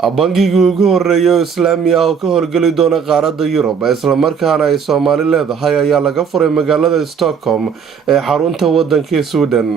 Bangigii ugu horeeyay Islaami ah oo ka howlgali doona qaaradda Yurub isla markaana ay Soomaali leedahay ayaa laga furay magaalada Stockholm ee xarunta waddanka Sweden.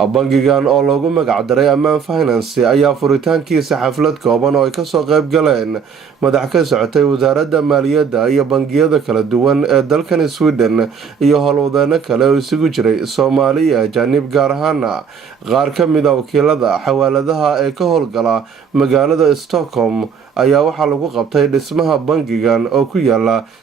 Bangigan oo loogu magac daray Ammaan Finance ayaa furitaankiisa xaflad kooban oo ay kasoo qayb galeen madax ka socotay wasaaradda maaliyadda iyo bangiyada kala duwan ee dalkan Sweden iyo howlwadano kale oo isugu jiray Soomaali iyo ajaanib, gaar ahaan qaar ka mid ah wakiilada xawaaladaha ee ka howlgala magaalada Stockholm ayaa waxaa lagu qabtay dhismaha bangigan oo ku yaala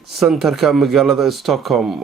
santarka magaalada Stockholm.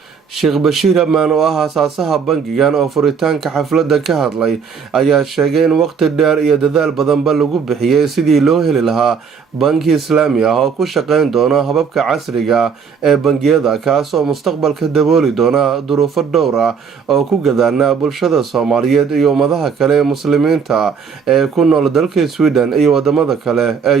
Sheekh Bashiir Amaan oo ah aasaasaha bangigan oo furitaanka xafladda ka hadlay ayaa sheegay in waqti dheer iyo dadaal badanba lagu bixiyay sidii loo heli lahaa bangi Islaami ah oo ku shaqeyn doona hababka casriga ee bangiyada, kaas oo mustaqbalka dabooli doona duruufo dhowr ah oo ku gadaana bulshada Soomaaliyeed iyo ummadaha kale ee muslimiinta ee ku nool dalka Sweden iyo wadamada kale ee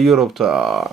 Yurubta.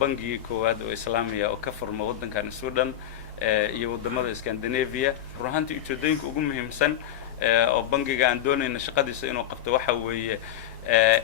Bangiga koowaad oo Islaami ah oo ka furma waddankan Sweden iyo wadamada Scandinavia ruuxantii ujeedooyinka ugu muhiimsan oo bangiga aan doonayna shaqadiisa inuu qabto waxa weeye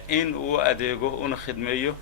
in uu adeego una khidmeeyo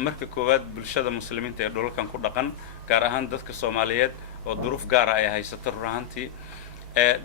marka koowaad bulshada muslimiinta ee dhulalkan ku dhaqan, gaar ahaan dadka Soomaaliyeed oo duruuf gaar ah ay haysato ruuxantii.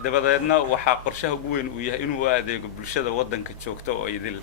dabadeedna waxaa qorshaha ugu weyn uu yahay inuu adeego bulshada waddanka joogta oo idil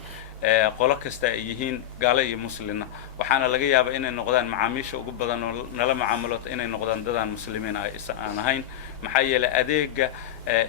qolo kasta ay yihiin gaalo iyo muslimiin, waxaana laga yaabaa inay noqdaan macaamiisha ugu badan oo nala macaamilooto inay noqdaan dadaan muslimiin aan ahayn, maxaa yeelay adeega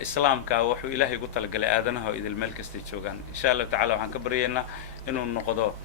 islaamka wuxuu Ilaahay ugu talagalay aadanaha oo idil meel kasta joogaan. insha Allah tacaala waxaan ka baryaynaa inuu noqdo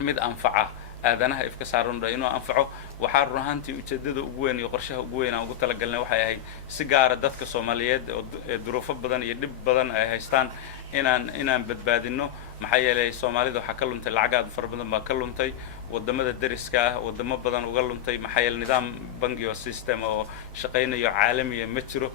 mid anfaca aadanaha ifka saaran inuu anfaco. waxaa ruuxantii ujeedada ugu weyn iyo qorshaha ugu weyn aan ugu talagalnay waxay ahayd si gaar ah dadka Soomaaliyeed oo duruufo badan iyo dhib badan ay haystaan inaan badbaadino, maxaa yeelay Soomaalida waxa ka luntay lacag aad fara badan baa ka luntay wadamada dariska ah, wadamo badan uga luntay, maxaa yeelay nidaam bangi oo system oo shaqeynayo caalami ah ma jiro.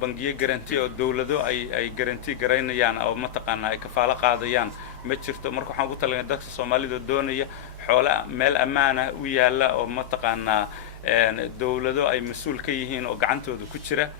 bangiyo garanti oo dawlado ay garanti gareynayaan oo mataqaana ay kafaalo qaadayaan ma jirto. marka waxaan ugu talagalnay dadka Soomaalida doonaya xoolo meel ammaan ah u yaala oo mataqaana dawlado ay mas'uul ka yihiin oo gacantooda ku jira.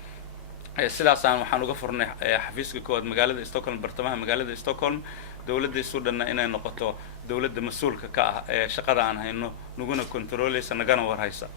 sidaasaan waxaan uga furnay xafiiska koowaad magaalada Stockholm, bartamaha magaalada Stockholm. dawladda Sweden inay noqoto dawladda mas'uulka ka ah ee shaqada aan hayno naguna controleysa nagana warhaysa.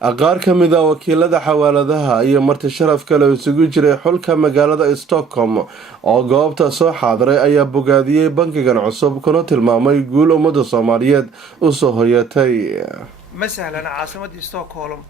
qaar ka mid ah wakiilada xawaaladaha iyo marti sharaf kale oo isugu jiray xulka magaalada Stockholm oo goobta soo xaadiray ayaa bogaadiyay bangigan cusub kuna tilmaamay guul ummadda Soomaaliyeed u soo hoyatay. مثلا عاصمة ستوكهولم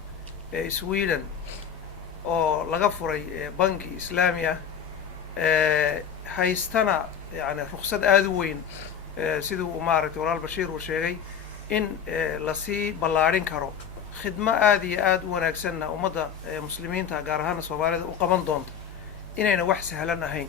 سويدن oo laga furay bangi Islaami ah haystana yani ruqsad aad u weyn sidoo uu maaragtay walaal Bashiir uu sheegay in la sii ballaarin karo khidmo aad iyo aad u wanaagsan ummadda muslimiinta gaar ahaan Soomaalida u qaban doonto inayna wax sahlan ahayn.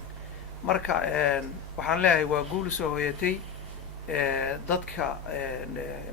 marka waxaan leeyahay waa guul soo hoyatay dadka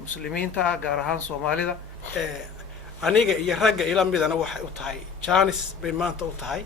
muslimiinta gaar ahaan Soomaalida. aniga iyo ragga ila midana waxay u tahay jaanis bay maanta u tahay,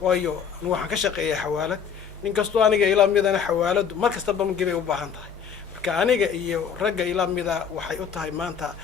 waayo waxaan ka shaqeeyay xawaalad. nin kastoo aniga ila midana xawaaladu markasta bangi bay u baahan tahay, marka aniga iyo ragga ila mida waxay u tahay maanta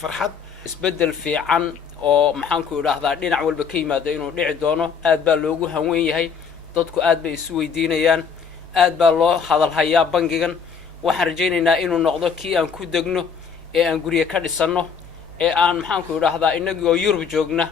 farxad. isbedel fiican oo maxaan ku idhaahdaa dhinac walba ka yimaado inuu dhici doono. aad baa loogu hanweyn yahay, dadku aad bay isu weydiinayaan, aad baa loo hadal hayaa bangigan. waxaan rajaynaynaa inuu noqdo kii aan ku degno ee aan guriga ka dhisano ee aan maxaan ku idhaahdaa inagoo Yurub joogna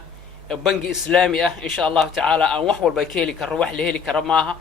bangi Islaami ah insha Allah tacaala aan wax walba ka heli karo, wax la heli karo maaha.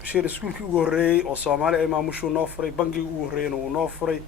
Bashiir iskuulkii ugu horeeyay oo Soomaali ay maamushu noo furay, bangiga ugu horeeyay uu noo furay,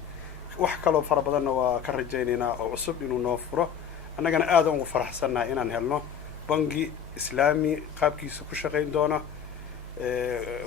wax kale fara badan waa ka rajaynaynaa oo cusub inuu noo furo. annagana aad ugu faraxsanahay inaan helno bangi Islaami qaabkiisa ku shaqeyn doona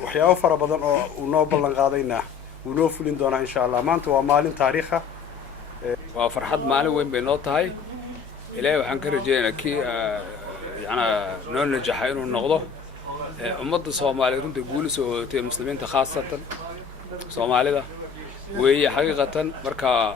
waxyaabo fara badan oo uu noo ballan qaadayna uu noo fulin doona insha Allah. maanta waa maalin taariikh ah, waa farxad maalin weyn bay noo tahay. ilaahay waxaan ka rajaynaynaa kii noo najaxa inuu noqdo ummadda Soomaaliyeed runtii guul soo hoyatay, muslimiinta khaasatan Soomaalida weeye xaqiiqatan. marka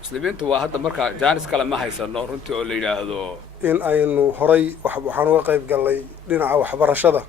muslimiintu waa hadda marka jaanis kale ma haysano runtii oo la yiraahdo in aynu horay waxaan uga qayb galnay dhinaca waxbarashada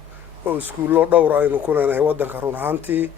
oo iskuulo dhowr aynu ku leenahay waddanka run ahaantii,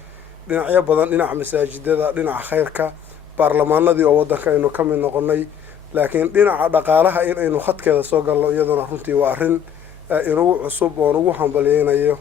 dhinacyo badan, dhinaca masaajidada, dhinaca khayrka, baarlamaanadii oo waddanka aynu ka mid noqonay. laakiin dhinaca dhaqaalaha in aynu khadkeeda soo galno iyaduna runtii waa arrin inagu cusub oo nagu hambaliyeynayo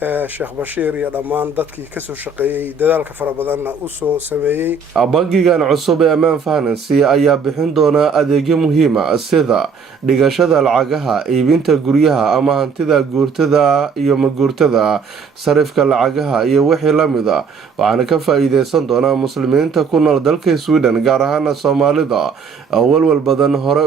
sheekh bashiir iyo dhammaan dadkii kasoo shaqeeyey dadaalka fara badanna usoo sameeyey. bangigan cusub ee Amaan Finance ayaa bixin doona adeegyo muhiim ah sida dhigashada lacagaha, iibinta guryaha ama hantida guurtada iyo maguurtada, sarifka lacagaha iyo wixii la mid ah. waxaana ka faa'iideysan doona muslimiinta ku nool dalka Sweden, gaar ahaan Soomaalida oo walwal badan hore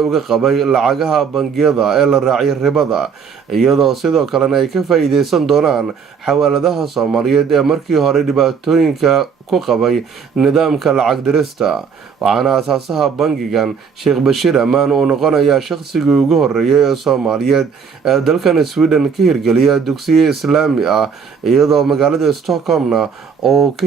uga qabay lacagaha bangiyada ee la raacay ribada, iyadoo sidoo kalena ay ka faa'iideysan doonaan xawaaladaha Soomaaliyeed ee markii hore dhibaatooyinka ku qabay nidaamka lacag dirista. waxaana asaasaha bangigan Sheekh Bashiir Amaan uu noqonayaa shaqsigii ugu horeeyay ee Soomaaliyeed ee dalkan Sweden ka hirgeliya dugsiyo islaami ah, iyadoo magaalada Stockholmna oo ka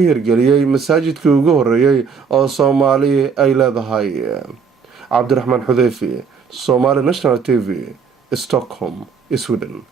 hirgeliyay masaajidkii ugu horeeyay oo Soomaali ay leedahay. Cabdiraxmaan Xudeyfi, Somali National TV, Stockholm, Sweden.